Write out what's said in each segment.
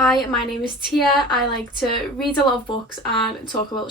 Hi, my name is Tia. I like to read a lot of books and talk a little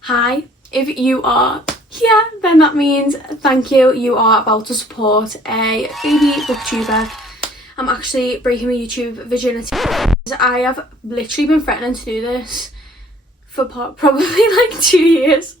Hi, if you are here, then that means thank you. You are about to support a baby booktuber. I'm actually breaking my YouTube virginity. I have literally been threatening to do this for probably like 2 years,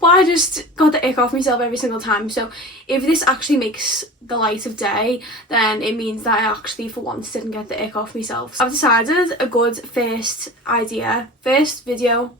but I just got the ick off myself every single time. So if this actually makes the light of day, then it means that I actually for once didn't get the ick off myself. So I've decided a good first video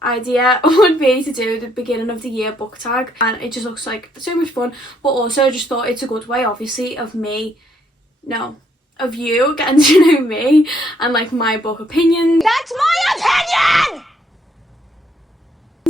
idea would be to do the beginning of the year book tag, and it just looks like so much fun, but also I just thought it's a good way obviously of you getting to know me and like my book opinions. That's my opinion!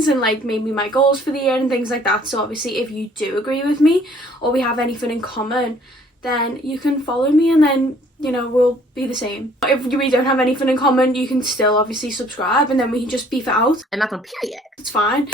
And like maybe my goals for the year and things like that. So obviously if you do agree with me or we have anything in common, then you can follow me and then, you know, we'll be the same. If we don't have anything in common, you can still obviously subscribe and then we can just beef it out. And that's on period. It's fine.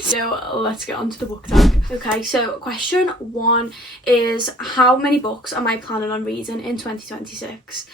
So let's get on to the book tag. Okay, so question 1 is, how many books am I planning on reading in 2026?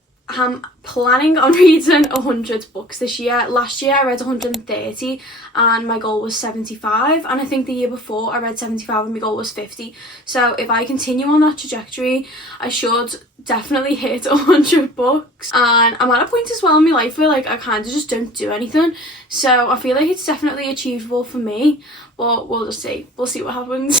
I'm planning on reading 100 books this year. Last year I read 130 and my goal was 75, and I think the year before I read 75 and my goal was 50. So if I continue on that trajectory, I should definitely hit 100 books. And I'm at a point as well in my life where like I kind of just don't do anything, so I feel like it's definitely achievable for me, but we'll just see. We'll see what happens.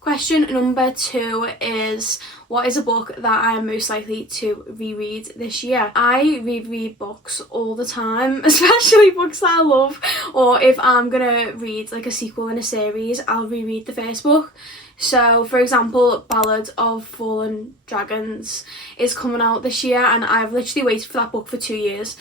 Question number 2 is, what is a book that I am most likely to reread this year? I reread books all the time, especially books that I love, or if I'm gonna read like a sequel in a series, I'll reread the first book. So for example, Ballad of Fallen Dragons is coming out this year and I've literally waited for that book for 2 years,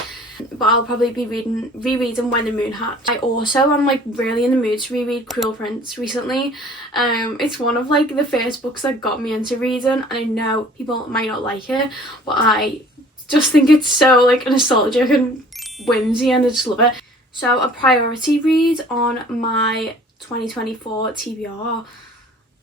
but I'll probably be rereading When the Moon Hatched. I also am like really in the mood to reread Cruel Prince recently. It's one of like the first books that got me into reading, and I know people might not like it, but I just think it's so like nostalgic and whimsy and I just love it. So a priority read on my 2024 TBR,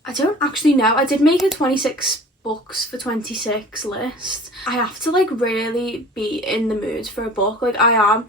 I don't actually know. I did make a 26 books for 26 list. I have to like really be in the mood for a book. Like I am,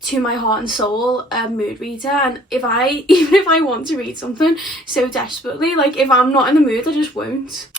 to my heart and soul, a mood reader, and even if I want to read something so desperately, like if I'm not in the mood, I just won't.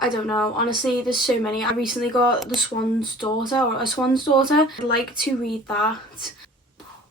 I don't know, honestly, there's so many. I recently got A Swan's Daughter. I'd like to read that.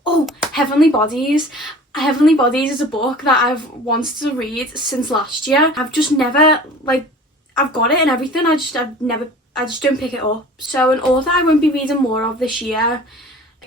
Oh, Heavenly Bodies. Heavenly Bodies is a book that I've wanted to read since last year. I've just never, like, I've got it and everything, I just don't pick it up. So an author I won't be reading more of this year.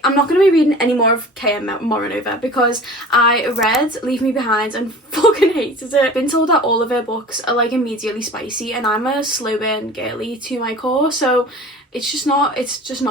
I'm not going to be reading any more of K.M. Morinova because I read Leave Me Behind and fucking hated it. I've been told that all of her books are like immediately spicy, and I'm a slow burn girly to my core, so it's just not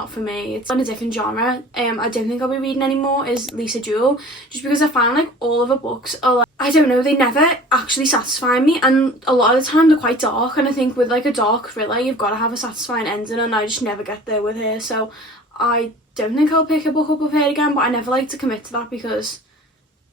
for me. It's on a different genre. I don't think I'll be reading anymore is Lisa Jewell, just because I found like all of her books are like, I don't know, they never actually satisfy me, and a lot of the time they're quite dark, and I think with like a dark thriller you've got to have a satisfying ending, and I just never get there with her. So I don't think I'll pick a book up of her again, but I never like to commit to that because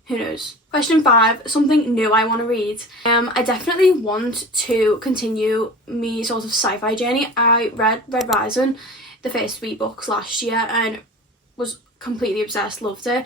who knows. Question 5, something new I want to read. I definitely want to continue me sort of sci-fi journey. I read Red Rising, the first 3 books last year, and was completely obsessed, loved it.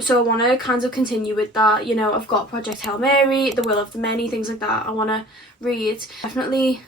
So I want to kind of continue with that. You know, I've got Project Hail Mary, The Will of the Many, things like that I want to read. Definitely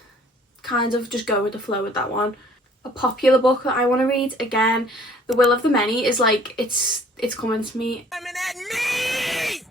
kind of just go with the flow with that one. A popular book that I want to read, again, The Will of the Many is like, it's coming to me. Coming at me!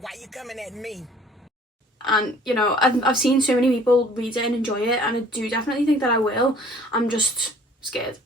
Why you coming at me? And you know, I've seen so many people read it and enjoy it, and I do definitely think that I will. I'm just scared.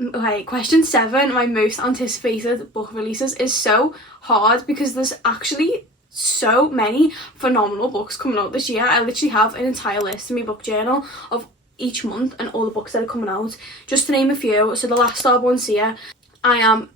Okay, question 7, my most anticipated book releases, is so hard because there's actually so many phenomenal books coming out this year. I literally have an entire list in my book journal of each month and all the books that are coming out, just to name a few. So The Last Starborn Seer, I am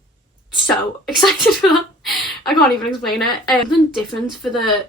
so excited for that. I can't even explain it. Something different for the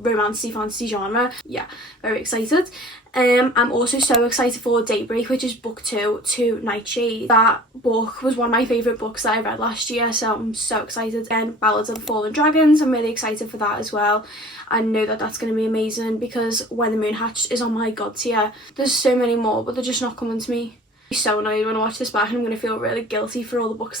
romancy fantasy genre. Yeah, very excited. I'm also so excited for Daybreak, which is book 2 to Nightshade. That book was one of my favourite books that I read last year, so I'm so excited. And Ballads of the Fallen Dragons, I'm really excited for that as well. I know that that's going to be amazing because When the Moon Hatched is on my god tier. There's so many more, but they're just not coming to me. I'm so annoyed when I watch this back, and I'm going to feel really guilty for all the books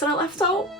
that I left out.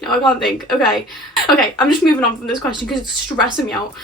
No, I can't think. Okay, I'm just moving on from this question because it's stressing me out.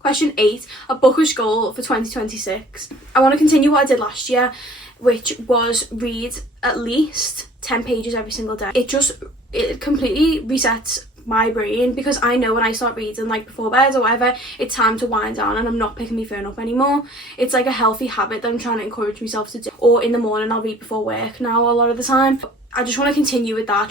Question 8, a bookish goal for 2026. I want to continue what I did last year, which was read at least 10 pages every single day. It completely resets my brain because I know when I start reading like before bed or whatever, it's time to wind down and I'm not picking my phone up anymore. It's like a healthy habit that I'm trying to encourage myself to do. Or in the morning I'll read before work now a lot of the time. I just want to continue with that,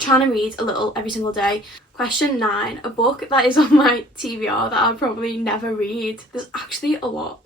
trying to read a little every single day. Question 9, a book that is on my TBR that I'll probably never read. There's actually a lot.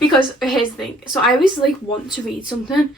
Because here's the thing, so I always like want to read something,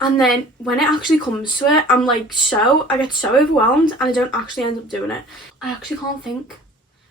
and then when it actually comes to it, I'm like I get so overwhelmed and I don't actually end up doing it. I actually can't think.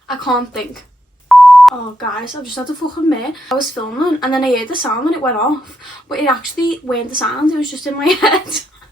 Oh guys, I've just had to fucking admit, I was filming and then I heard the sound and it went off, but it actually weren't the sound, it was just in my head.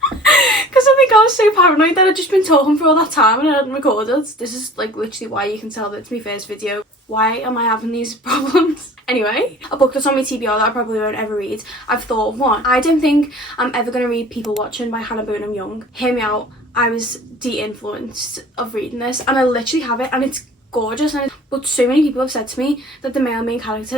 Because I think I was so paranoid that I'd just been talking for all that time and I hadn't recorded. This is like literally why you can tell that it's my first video. Why am I having these problems? Anyway, a book that's on my TBR that I probably won't ever read. I've thought of one. I don't think I'm ever going to read People Watching by Hannah Bonham Young. Hear me out. I was de-influenced of reading this and I literally have it and it's gorgeous, but so many people have said to me that the male main character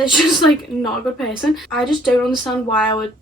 is just like not a good person. I just don't understand why I would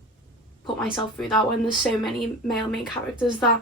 put myself through that when there's so many male main characters that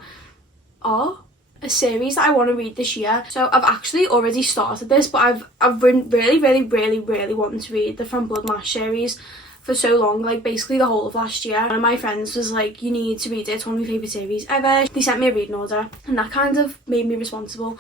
are. A series that I want to read this year, so I've actually already started this, but I've been really wanting to read the From Blood Mash series for so long, like basically the whole of last year. One of my friends was like, you need to read it, it's one of my favourite series ever. They sent me a reading order and that kind of made me responsible.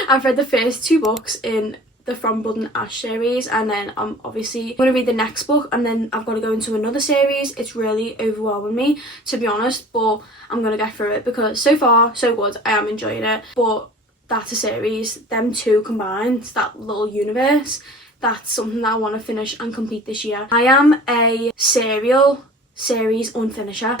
I've read the first 2 books in the From Blood and Ash series, and then I'm obviously going to read the next book, and then I've got to go into another series. It's really overwhelming me, to be honest, but I'm going to get through it because so far so good. I am enjoying it, but that's a series, them 2 combined, that little universe, that's something that I want to finish and complete this year. I am a serial series unfinisher,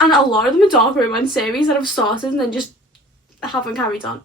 and a lot of them are dark romance series that I've started and then just haven't carried on.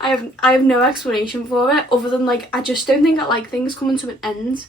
I have no explanation for it other than like I just don't think I like things coming to an end.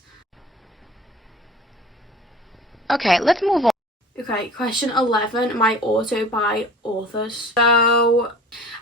Okay, let's move on. Okay, question 11, my auto by authors. So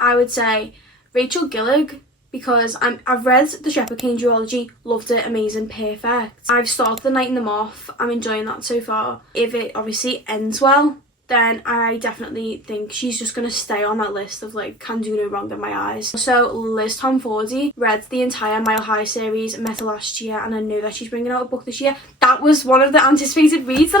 I would say Rachel Gillig, because I've read The Shepherd King duology, loved it, amazing, perfect. I've started The Night in the Moth, I'm enjoying that so far. If it obviously ends well, then I definitely think she's just going to stay on that list of like can do no wrong in my eyes. So Liz Tomfordy, read the entire Mile High series, met her last year, and I know that she's bringing out a book this year. That was one of the anticipated reads that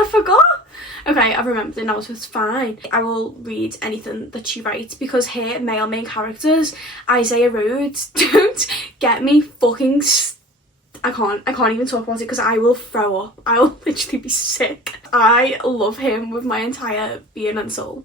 I forgot. Okay, I've remembered it now, so it's fine. I will read anything that she writes because her male main characters, Isaiah Rhodes, don't get me fucking I can't even talk about it because I will throw up. I will literally be sick. I love him with my entire being and soul.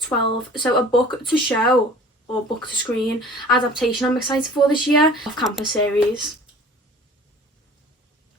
12. So a book to show or book to screen adaptation I'm excited for this year. Off Campus series.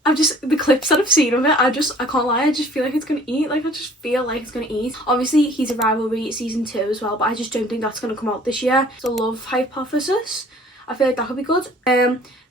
The clips that I've seen of it, I can't lie, I just feel like it's gonna eat. Like I just feel like it's gonna eat. Obviously He's a Rivalry season 2 as well, but I just don't think that's gonna come out this year. So Love Hypothesis, I feel like that could be good.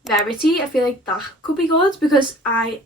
Verity, I feel like that could be good because I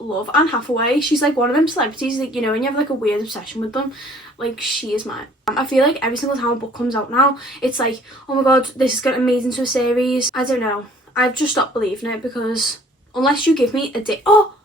love Anne Hathaway. She's like one of them celebrities, like, you know, when you have like a weird obsession with them, like she is mine. I feel like every single time a book comes out now, it's like, oh my god, this is going to amazing to a series. I don't know, I've just stopped believing it because unless you give me a day. Oh,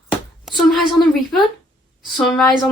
Sunrise on the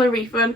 Reaping,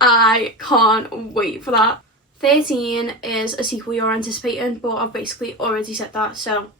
I can't wait for that. 13 is a sequel you're anticipating, but I've basically already said that, so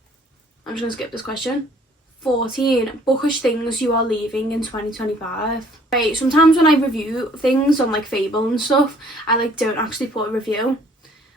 I'm just going to skip this question. 14, bookish things you are leaving in 2025. Right, sometimes when I review things on like Fable and stuff, I like don't actually put a review.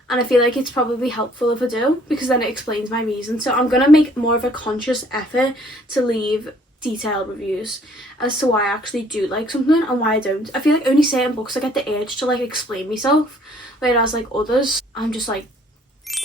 And I feel like it's probably helpful if I do, because then it explains my reason. So I'm going to make more of a conscious effort to leave detailed reviews as to why I actually do like something and why I don't. I feel like only certain books I get the urge to like explain myself, whereas like others, I'm just like,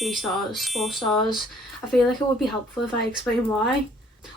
3 stars, 4 stars. I feel like it would be helpful if I explain why.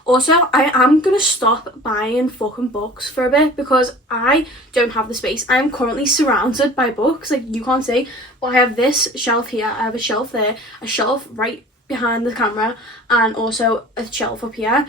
Also, I am gonna stop buying fucking books for a bit because I don't have the space. I am currently surrounded by books, like you can't see, but I have this shelf here, I have a shelf there, a shelf right behind the camera, and also a shelf up here,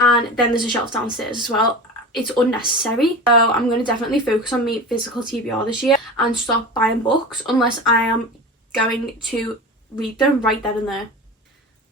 and then there's a shelf downstairs as well. It's unnecessary, so I'm going to definitely focus on my physical TBR this year and stop buying books unless I am going to read them right then and there.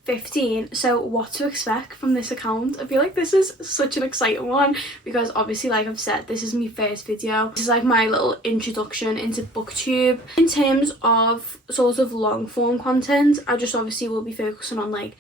15. So what to expect from this account. I feel like this is such an exciting one because obviously, like I've said, this is my first video. This is like my little introduction into booktube. In terms of sort of long form content, I just obviously will be focusing on like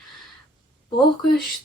bookish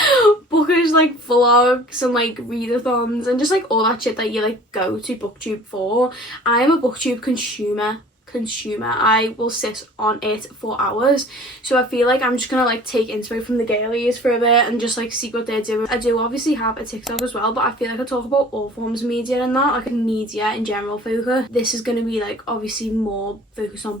bookish like vlogs and like readathons and just like all that shit that you like go to booktube for. I am a booktube consumer. I will sit on it for hours, so I feel like I'm just gonna like take info from the girlies for a bit and just like see what they're doing. I do obviously have a TikTok as well, but I feel like I talk about all forms of media and that, like media in general focus. This is gonna be like obviously more focused on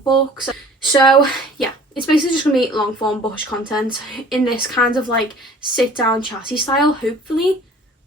books, so yeah, it's basically just gonna be long form bookish content in this kind of like sit down chatty style, hopefully,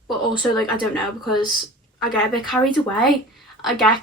but also like I don't know because I get a bit carried away. And I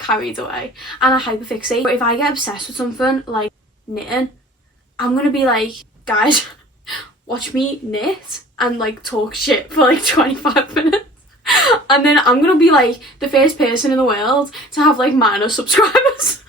hyperfixate. But if I get obsessed with something like knitting, I'm gonna be like, guys, watch me knit and like talk shit for like 25 minutes. And then I'm gonna be like the first person in the world to have like minus subscribers.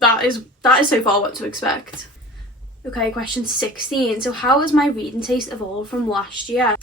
that is so far what to expect. Okay, question 16. So how has my reading taste evolved from last year?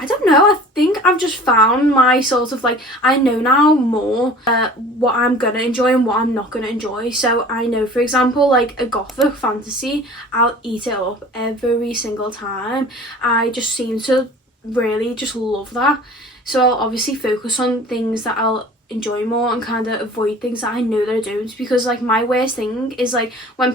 I don't know, I think I've just found my sort of like, I know now more what I'm gonna enjoy and what I'm not gonna enjoy. So I know, for example, like a gothic fantasy, I'll eat it up every single time. I just seem to really just love that. So I'll obviously focus on things that I'll enjoy more and kind of avoid things that I know they're doomed, because like my worst thing is like when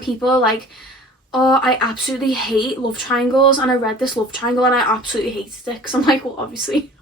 people are like, oh, I absolutely hate love triangles, and I read this love triangle and I absolutely hated it, because I'm like, well, obviously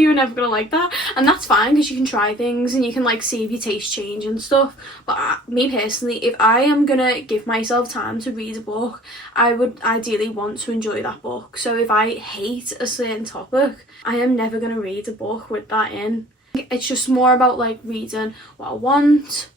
you're never gonna like that, and that's fine because you can try things and you can like see if your taste change and stuff. But me personally, if I am gonna give myself time to read a book, I would ideally want to enjoy that book. So if I hate a certain topic, I am never gonna read a book with that in. It's just more about like reading what I want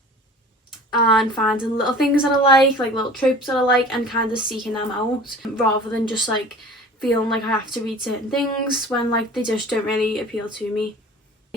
and finding little things that I like little tropes that I like, and kind of seeking them out, rather than just like feeling like I have to read certain things when like they just don't really appeal to me.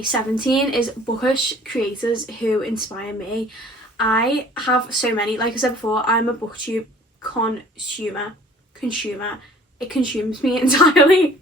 17 is bookish creators who inspire me. I have so many, like I said before, I'm a booktube consumer. It consumes me entirely.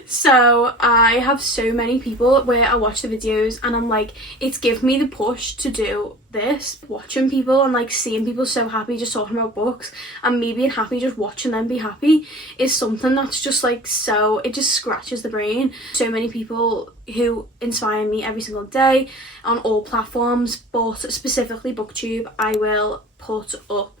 So I have so many people where I watch the videos and I'm like, it's given me the push to do this. Watching people and like seeing people so happy just talking about books, and me being happy just watching them be happy, is something that's just like, so it just scratches the brain. So many people who inspire me every single day on all platforms, but specifically booktube. I will put up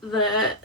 the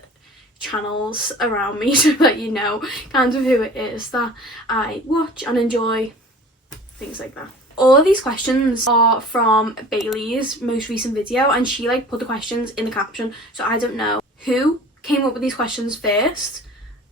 channels around me so that you know kind of who it is that I watch and enjoy, things like that. All of these questions are from Bailey's most recent video, and she like put the questions in the caption, so I don't know who came up with these questions first.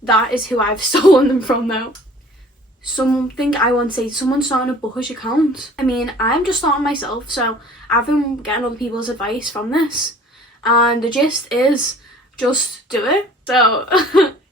That is who I've stolen them from though. Something I want to say to someone starting a bookish account. I mean, I'm just starting myself, so I've been getting other people's advice from this, and the gist is just do it. So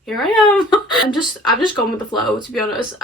here I am. I've just gone with the flow, to be honest.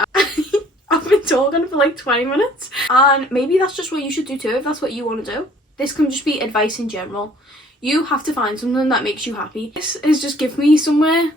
I've been talking for like 20 minutes, and maybe that's just what you should do too, if that's what you want to do. This can just be advice in general. You have to find something that makes you happy. This is just give me somewhere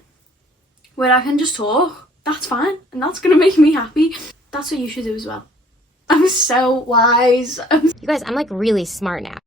where I can just talk. That's fine, and that's gonna make me happy. That's what you should do as well. I'm so wise. You guys, I'm like really smart now.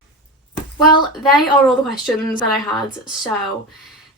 Well, they are all the questions that I had, so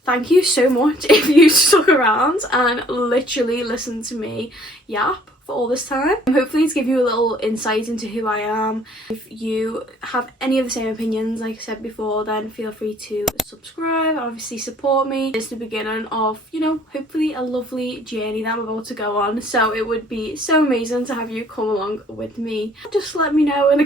thank you so much if you stuck around and literally listened to me yap for all this time. Hopefully to give you a little insight into who I am. If you have any of the same opinions like I said before, then feel free to subscribe, obviously support me. It's the beginning of, you know, hopefully a lovely journey that I'm about to go on, so it would be so amazing to have you come along with me. Just let me know in the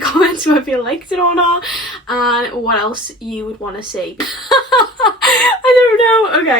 comments whether you liked it or not, and what else you would want to see. I don't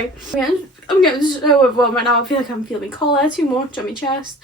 Okay. I'm getting so overwhelmed right now. I feel like I'm feeling my collar too much on my chest.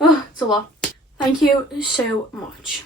Oh, it's a lot. Thank you so much.